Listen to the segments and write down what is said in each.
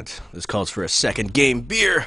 Excellent. This calls for a second game beer.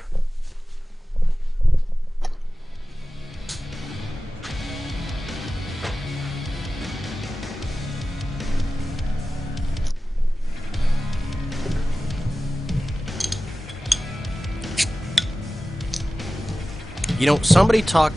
You know, somebody talked...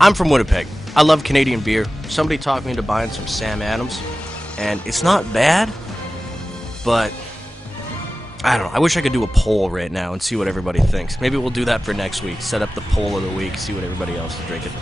I'm from Winnipeg. I love Canadian beer. Somebody talked me into buying some Sam Adams, and it's not bad, but I don't know. I wish I could do a poll right now and see what everybody thinks. Maybe we'll do that for next week. Set up the poll of the week, see what everybody else is drinking.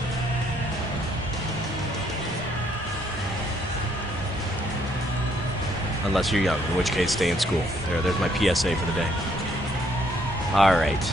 Unless you're young, in which case stay in school. There's my PSA for the day. Alright.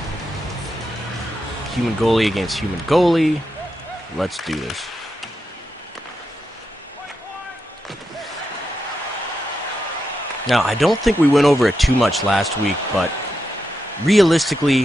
Human goalie against human goalie. Let's do this. Now, I don't think we went over it too much last week, but realistically,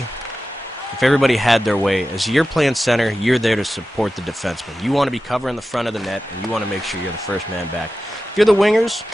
if everybody had their way, as you're playing center, you're there to support the defenseman. You want to be covering the front of the net, and you want to make sure you're the first man back. If you're the wingers,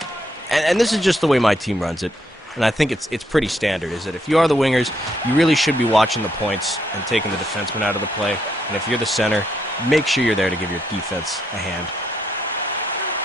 and this is just the way my team runs it, and I think it's pretty standard, is that if you are the wingers, you really should be watching the points and taking the defenseman out of the play. And if you're the center, make sure you're there to give your defense a hand.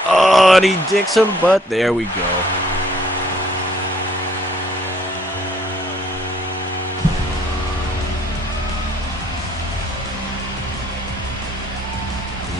Oh, and he dicks him, but there we go.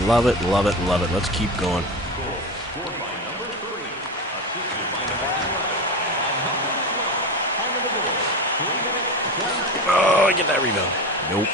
Love it, love it, love it. Let's keep going. Oh, I get that rebound. Nope.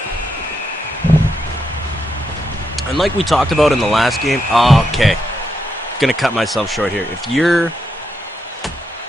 And like we talked about in the last game, okay. Gonna cut myself short here. If you're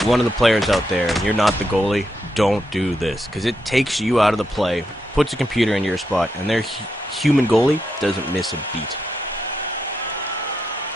one of the players out there and you're not the goalie, don't do this, because it takes you out of the play, puts a computer in your spot, and their human goalie doesn't miss a beat.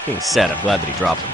Being said, I'm glad that he dropped him.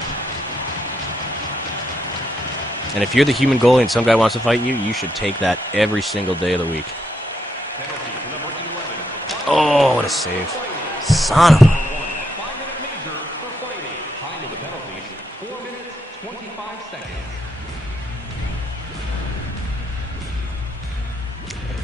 And if you're the human goalie and some guy wants to fight you, you should take that every single day of the week. Oh, what a save. Son of a...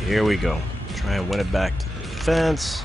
Here we go. Try and win it back to the defense.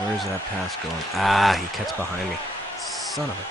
Where's that pass going? Ah, he cuts behind me. Son of a...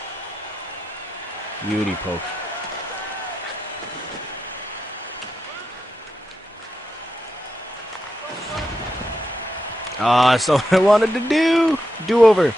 Beauty poke. Ah, so I wanted to do. Do-over.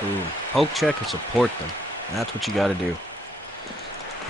Boom. Poke check and support them. That's what you gotta do.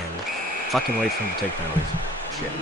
And fucking wait for him to take penalties. Shit.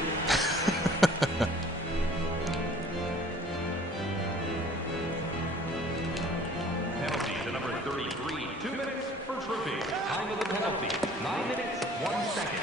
Penalty to number 33. 2 minutes, first repeat. Time of the penalty. 9 minutes, 1 second.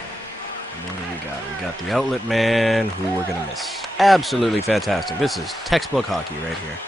What do we got? We got the outlet man, who we're gonna miss. Absolutely fantastic. This is textbook hockey right here.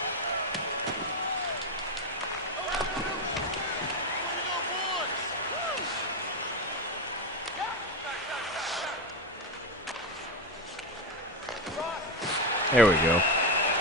There we go.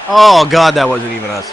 Oh, God, that wasn't even us.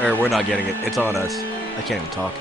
Or, we're not getting it. It's on us. I can't even talk.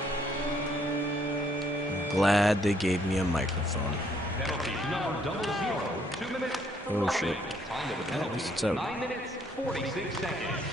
I'm glad they gave me a microphone. Penalty number 00. 2 minutes. Oh, shit. Time of the At penalty. least it's out. 9 minutes, 46 seconds.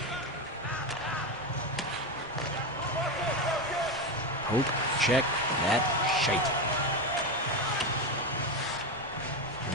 Hope, check that shite.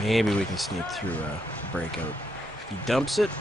Maybe we can sneak through a breakout. He dumps it.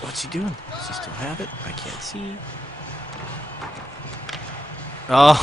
What's he doing? Does he still have it? I can't see. Oh.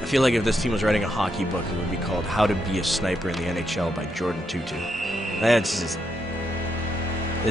I feel like if this team was writing a hockey book, it would be called How to Be a Sniper in the NHL by Jordan Tutu. It's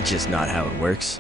just not how it works.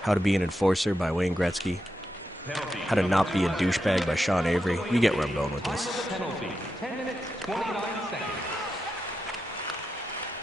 How to Be an Enforcer by Wayne Gretzky. How to Not Be a Douchebag by Sean Avery. You get where I'm going with this.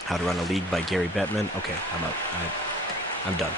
How to Run a League by Gary Bettman. Okay, I'm out. I'm done.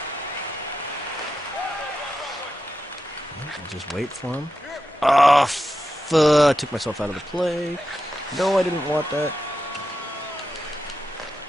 I'll just wait for him. Oh, I took myself out of the play. No, I didn't want that.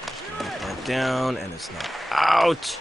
Just gonna get that down, and it's not out.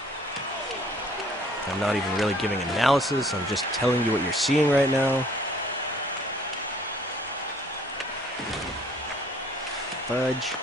I'm not even really giving analysis. I'm just telling you what you're seeing right now. Fudge.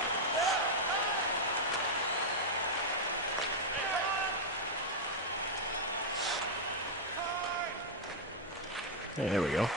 Hey, there we go.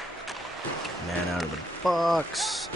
Man out of the box.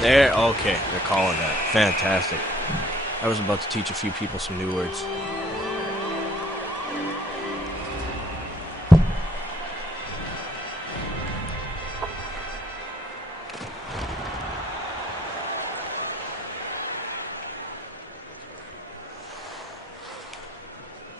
There, okay, they're calling that. Fantastic. I was about to teach a few people some new words.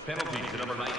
Penalty to number 19.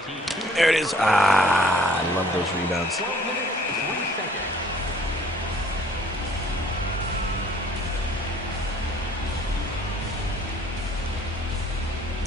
There it is. Ah, I love those rebounds. 12 minutes, 3 seconds.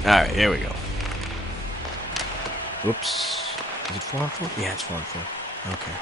Alright, here we go. Oops. Is it 4-on-4? Yeah, it's 4-on-4. Okay.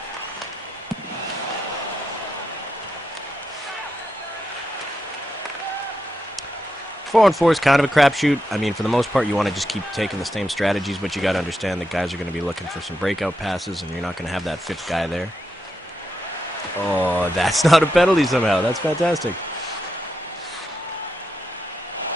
Four on four is kind of a crapshoot. I mean, for the most part, you want to just keep taking the same strategies, but you got to understand that guys are going to be looking for some breakout passes, and you're not going to have that fifth guy there. Oh, that's not a penalty somehow. That's fantastic.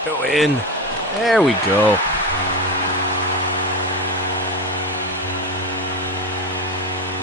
Go in. There we go.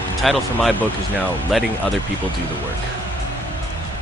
The title for my book is now Letting Other People Do the Work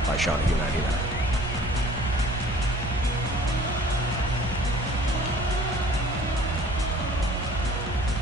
by Shawnee 99.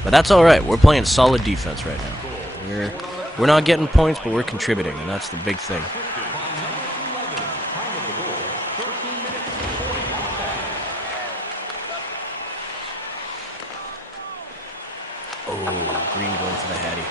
But that's all right. We're playing solid defense right now. We're not getting points, but we're contributing, and that's the big thing. Oh, Green going for the Hattie.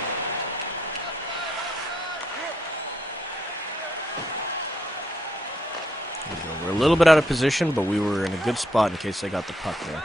We're a little bit out of position, but we were in a good spot in case they got the puck there.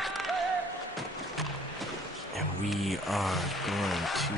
We are going to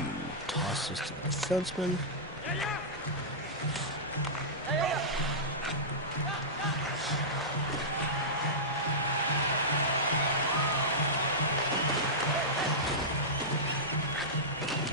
toss this to the defenseman.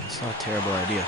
It's not a terrible idea.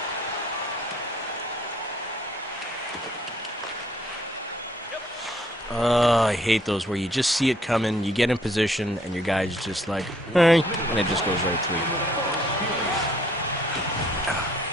I hate those where you just see it coming, you get in position, and your guy's just like, hey, and it just goes right through.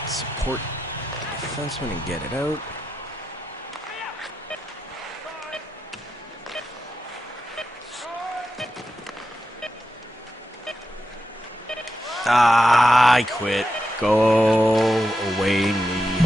Support the defenseman and get it out. I quit. Go away, me.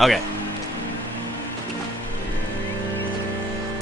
Okay.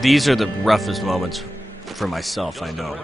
These are the roughest moments for myself, I know,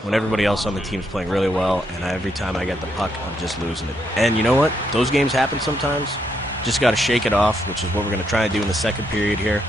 when everybody else on the team's playing really well, and every time I get the puck, I'm just losing it. And you know what? Those games happen sometimes. Just got to shake it off, which is what we're going to try and do in the second period here.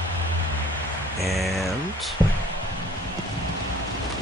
And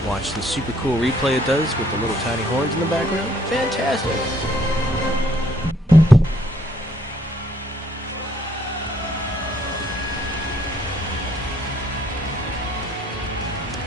watch the super cool replay it does with the little tiny horns in the background. Fantastic.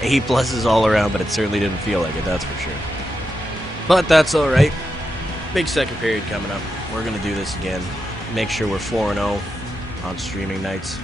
A pluses all around, but it certainly didn't feel like it, that's for sure. But that's all right. Big second period coming up. We're going to do this again. Make sure we're 4-0 on streaming nights.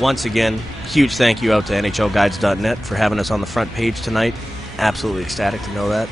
Once again, huge thank you out to NHLguides.net for having us on the front page tonight. Absolutely ecstatic to know that.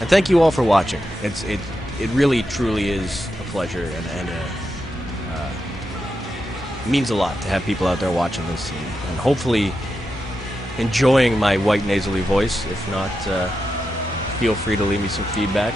And thank you all for watching. It really, truly is a pleasure, and means a lot to have people out there watching this, and hopefully enjoying my white nasally voice. If not, feel free to leave me some feedback.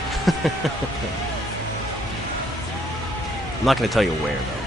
I'm not going to tell you where, though.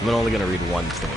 I'm only going to read one thing.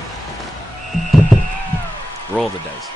Roll the dice.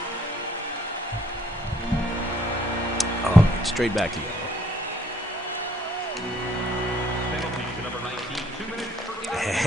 Oh, straight back to you.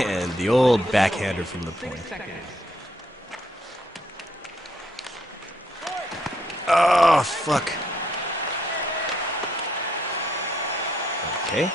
And the old backhander from the point. Oh, fuck. Okay.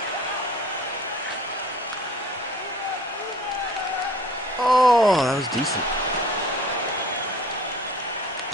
Oh, that was decent.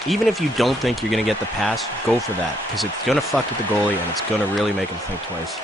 Even if you don't think you're going to get the pass, go for that. Because it's going to fuck with the goalie, and it's going to really make him think twice.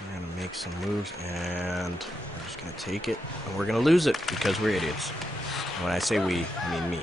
We're going to make some moves, and we're just going to take it. And we're going to lose it, because we're idiots. When I say we, I mean me.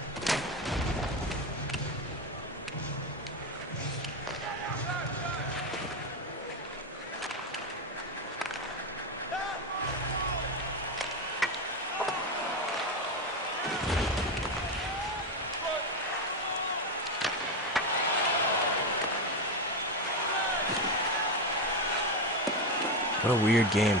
What a weird game.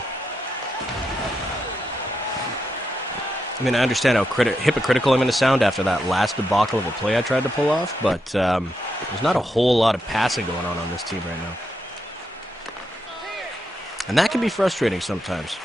I mean, I understand how hypocritical I'm going to sound after that last debacle of a play I tried to pull off, but there's not a whole lot of passing going on this team right now. And that can be frustrating sometimes.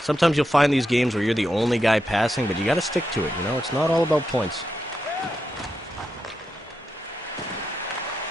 Sometimes you'll find these games where you're the only guy passing, but you got to stick to it, you know? It's not all about points.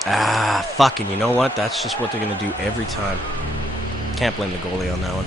Ah, fucking, you know what? That's just what they're going to do every time. Can't blame the goalie on that one.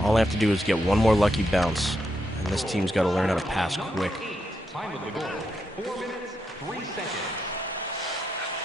All I have to do is get one more lucky bounce, and this team's got to learn how to pass quick. Time of the goal, 4 minutes, 3 seconds.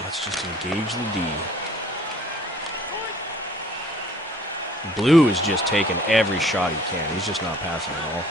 Let's just engage the D. Blue is just taking every shot he can. He's just not passing at all.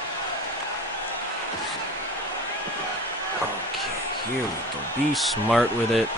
Okay, here we go. Be smart with it.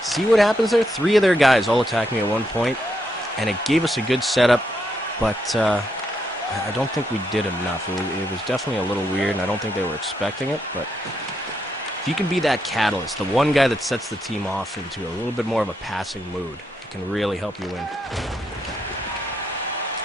See what happens there? 3 of their guys all attacked me at one point, and it gave us a good setup, but I don't think we did enough. It was definitely a little weird, and I don't think they were expecting it, but if you can be that catalyst, the one guy that sets the team off into a little bit more of a passing mood, it can really help you win.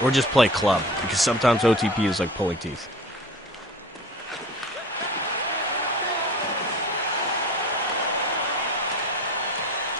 Or just play club, because sometimes OTP is like pulling teeth.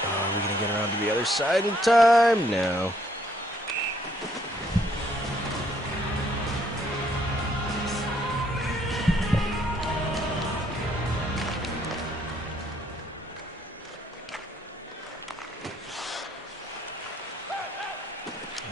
Are we going to get around to the other side in time? No.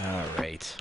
All right.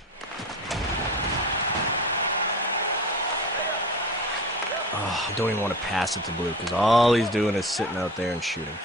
Oh, I don't even want to pass it to Blue, because all he's doing is sitting out there and shooting.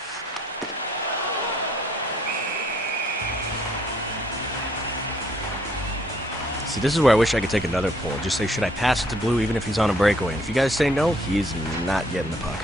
See, this is where I wish I could take another poll. Just say, should I pass it to Blue even if he's on a breakaway? And if you guys say no, he's not getting the puck.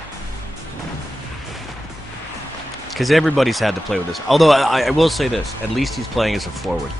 Because everybody's had to play with this. Although, I will say this. At least he's playing as a forward.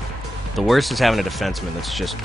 The worst is having a defenseman that's just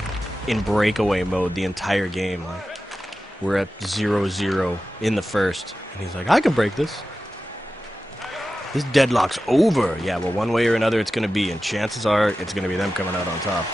in breakaway mode the entire game. Like, we're at 0-0 in the first. And he's like, I can break this. This deadlock's over. Yeah, well, one way or another it's going to be. And chances are it's going to be them coming out on top.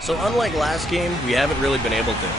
So unlike last game, we haven't really been able to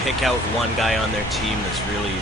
pick out one guy on their team that's really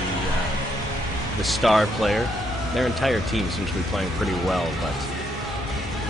the star player. Their entire team seems to be playing pretty well, but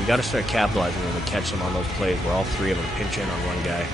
we got to start capitalizing when we catch them on those plays where all 3 of them pinch in on one guy.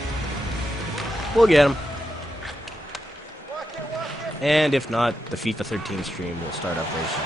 We'll get him. And if not, the FIFA 13 stream will start up very soon.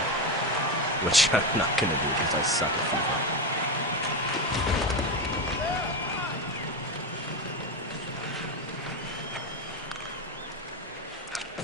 Which I'm not going to do because I suck at FIFA.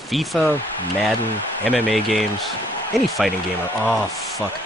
FIFA, Madden, MMA games, any fighting game. Oh, fuck.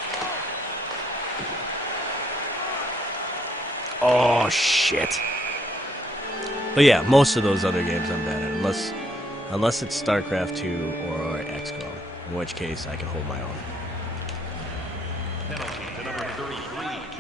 Oh, shit. But yeah, most of those other games I'm bad at, unless it's StarCraft 2 or XCOM, in which case I can hold my own.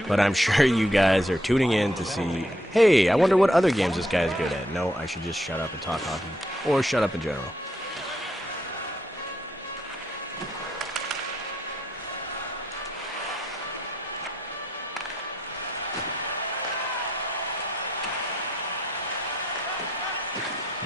But I'm sure you guys are tuning in to see, hey, I wonder what other games this guy's good at. No, I should just shut up and talk hockey, or shut up in general.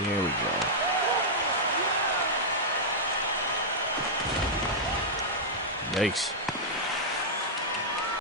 Here we go. Yikes.